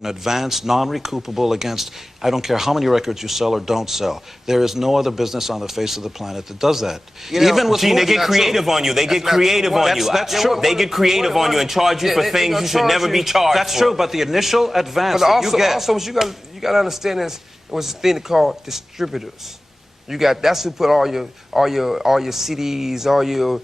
An advance, non-recoupable against, I don't care how many records you sell or don't sell. There is no other business on the face of the planet that does that. Even with Gene, they get creative on you. They get creative on you. That's true. They get creative on you and charge you for things you should never be charged for. That's true, but the initial advance that you get... Also, what you got to understand is it was a thing called distributors. That's who put all your CDs, all your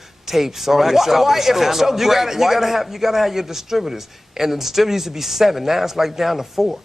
tapes, all your stuff. Why, if it's so great, you gotta have your distributors, and the distributors used to be 7. Now it's like down to 4.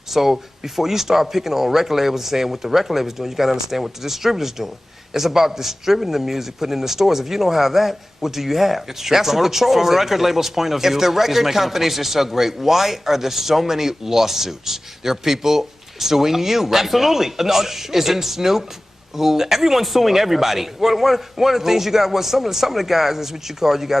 So before you start picking on record labels and saying what the record label's doing, you gotta understand what the distributor's doing. It's about distributing the music, putting it in the stores. If you don't have that, what do you have? It's true. From a record label's point of view, if the record companies are so great, why are there so many lawsuits? There are people suing you right Absolutely. now. No, Isn't Snoop who... Everyone's suing everybody. One of the things you got, some of the guys is what you call, you got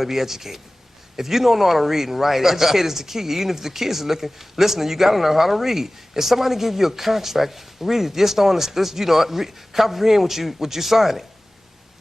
to be educated. If you don't know how to read and write, educate is the key. Even if the kids are listening, you got to know how to read. If somebody give you a contract, read it. Just don't comprehend what you're signing.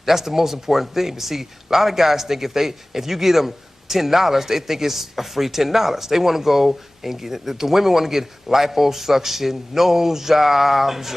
That's the most important thing. But see, a lot of guys think if you give them $10, they think it's a free $10. They want to go and get, the women want to get liposuction, nose jobs,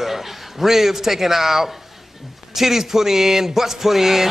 ribs taken out, titties put in, butts put in,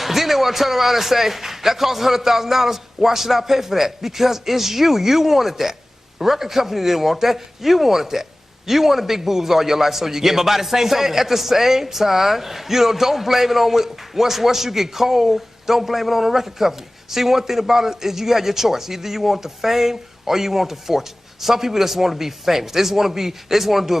Then they want to turn around and say, that costs $100,000, why should I pay for that? Because it's you. You wanted that. The record company didn't want that. You wanted that. You wanted big boobs all your life, so you get... Yeah, but by the same time... At the same time, don't blame it on... Once you get cold, don't blame it on the record company. See, one thing about it is you have your choice. Either you want the fame or you want the fortune. Some people just want to be famous. They just want to do a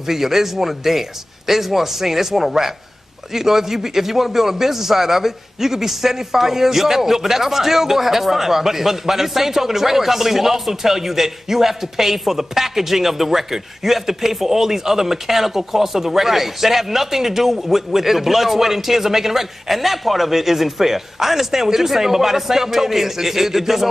video. They just want to dance. They just want to sing. They just want to rap. If you want to be on the business side of it, you could be 75 years old. But that's I'm fine. still going to have a rap rock there. But by the same token, the record company will also tell you that you have to pay for the packaging of the record. You have to pay for all these other mechanical costs of the record that have nothing to do with the blood, sweat, and tears of making the record. And that part of it isn't fair. I understand what you're saying, but by the same token, it doesn't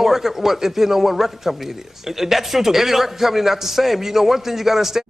work. It depends on what record company it is. That's true, too. Every record company not the same. One thing you got to understand.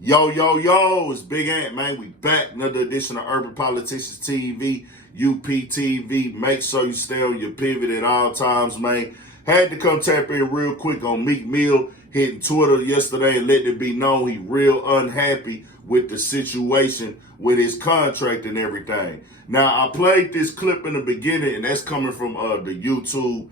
Yo, it's Big Ant, man. We back. Another edition of Urban Politicians TV, UPTV. Make sure you stay on your pivot at all times, man. Had to come tap in real quick on Meek Mill hitting Twitter yesterday and letting it be known he real unhappy with the situation with his contract and everything. Now, I played this clip in the beginning, and that's coming from the YouTube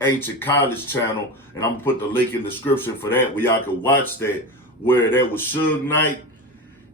Ancient College channel, and I'm going to put the link in the description for that where y'all can watch that, where that was Suge Knight,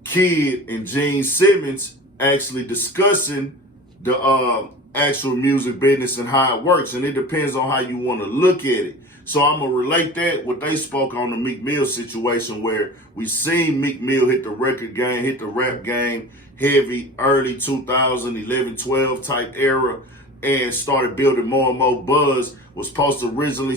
Kid, and Gene Simmons actually discussing the actual music business and how it works. And it depends on how you want to look at it. So I'm going to relate that, what they spoke on the Meek Mill situation, where we seen Meek Mill hit the record game, hit the rap game heavy, early 2011, 12 type era, and started building more and more buzz. Was supposed to originally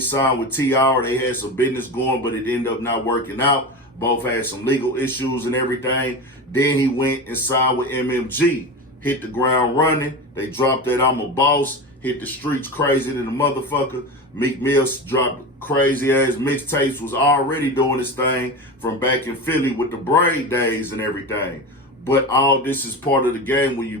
sign with T.R. They had some business going, but it ended up not working out. Both had some legal issues and everything. Then he went and signed with MMG. Hit the ground running. They dropped that I'm a Boss. Hit the streets crazy than a motherfucker. Meek Mill dropped crazy ass mixtapes. Was already doing his thing from back in Philly with the Braid days and everything. But all this is part of the game. When you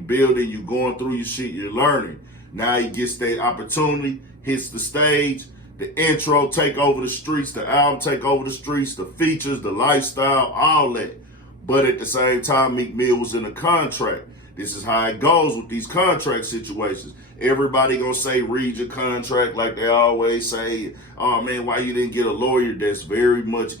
building, you going through your shit, you're learning. Now he gets that opportunity, hits the stage. The intro take over the streets, the album take over the streets, the features, the lifestyle, all that. But at the same time, Meek Mill was in a contract. This is how it goes with these contract situations. Everybody gonna say, read your contract like they always say. Oh man, why you didn't get a lawyer? That's very much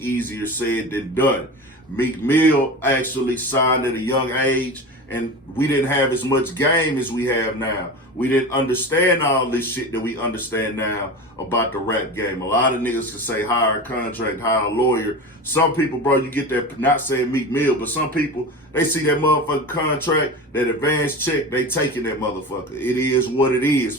easier said than done. Meek Mill actually signed at a young age, and we didn't have as much game as we have now. We didn't understand all this shit that we understand now about the rap game. A lot of niggas can say hire a contract, hire a lawyer. Some people, bro, you get that, not saying Meek Mill, but some people, they see that motherfucking contract, that advance check, they taking that motherfucker. It is what it is,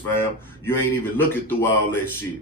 fam. You ain't even looking through all that shit.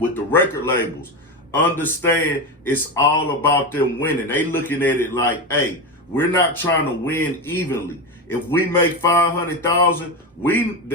With the record labels, understand it's all about them winning. They looking at it like, hey, we're not trying to win evenly. If we make $500,000,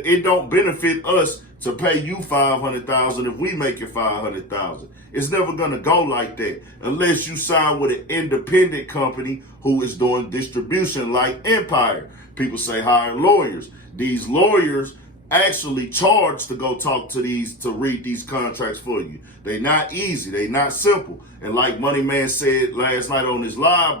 it don't benefit us to pay you $500,000 if we make it $500,000. It's never gonna go like that unless you sign with an independent company who is doing distribution like Empire. People say hire lawyers. These lawyers actually charge to go talk to to read these contracts for you. They not easy. They not simple. And like Money Man said last night on his live,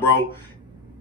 bro,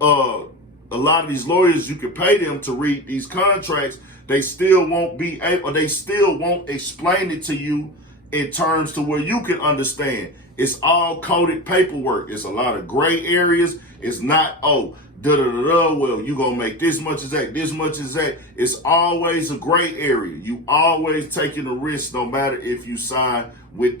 a lot of these lawyers, you can pay them to read these contracts. They still won't be able, they still won't explain it to you in terms to where you can understand. It's all coded paperwork. It's a lot of gray areas. It's not, oh, da-da-da-da, well, you gonna make this much as that, this much as that. It's always a gray area. You always taking a risk, no matter if you sign with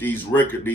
these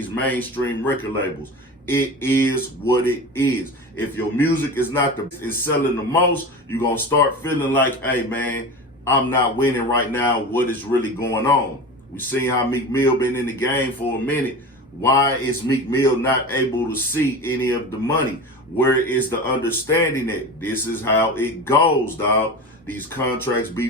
mainstream record labels. It is what it is. If your music is not is selling the most, you're gonna start feeling like, hey man, I'm not winning right now. What is really going on? We seen how Meek Mill been in the game for a minute. Why is Meek Mill not able to see any of the money? Where is the understanding that this is how it goes, dog? These contracts be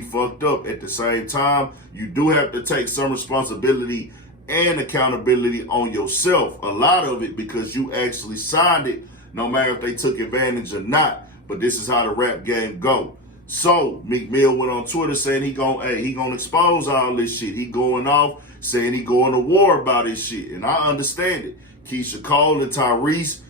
fucked up. At the same time, you do have to take some responsibility and accountability on yourself. A lot of it because you actually signed it, no matter if they took advantage or not. But this is how the rap game go. So Meek Mill went on Twitter saying he gonna expose all this shit. He going off saying he going to war about his shit, and I understand it. Keisha Cole and Tyrese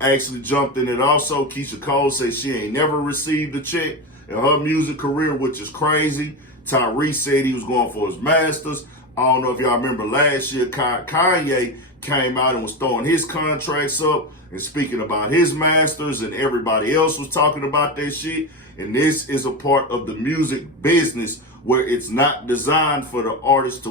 actually jumped in it also. Keisha Cole said she ain't never received a check in her music career, which is crazy. Tyrese said he was going for his masters. I don't know if y'all remember last year, Kanye came out and was throwing his contracts up and speaking about his masters, and everybody else was talking about that shit. And this is a part of the music business where it's not designed for the artist to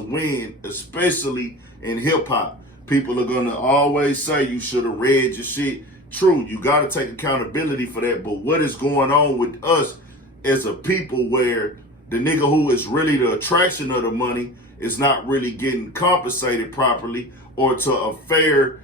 win, especially in hip hop. People are gonna always say you should have read your shit. True, you gotta take accountability for that, but what is going on with us as a people where the nigga who is really the attraction of the money is not really getting compensated properly or to a fair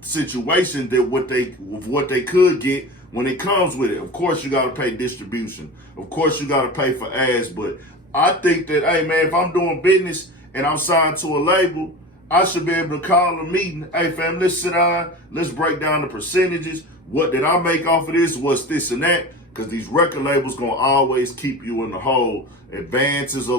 situation that what they could get when it comes with it. Of course, you got to pay distribution. Of course, you got to pay for ads. But I think that, hey, man, if I'm doing business and I'm signed to a label, I should be able to call a meeting. Hey, fam, let's sit down. Let's break down the percentages. What did I make off of this? What's this and that? Because these record labels going to always keep you in the hole. Advances or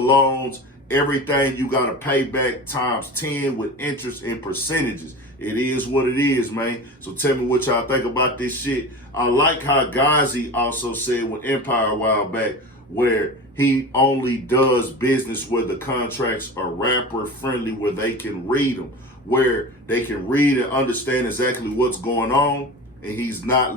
loans, everything you got to pay back times 10 with interest and percentages. It is what it is, man. So tell me what y'all think about this shit. I like how Gazi also said with Empire a while back, where he only does business where the contracts are rapper friendly, where they can read them, where they can read and understand exactly what's going on, and he's not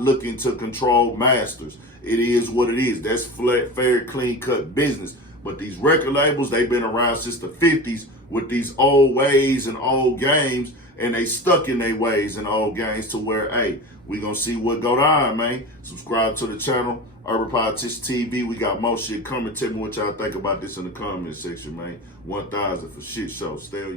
looking to control masters. It is what it is. That's flat, fair, clean cut business. But these record labels, they've been around since the 50s with these old ways and old games, and they stuck in their ways and old games to where, hey, we gonna see what go down, man. Subscribe to the channel, Urban Politics TV. We got more shit coming. Tell me what y'all think about this in the comment section, man. 1,000 for shit show. Stay on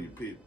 your pit.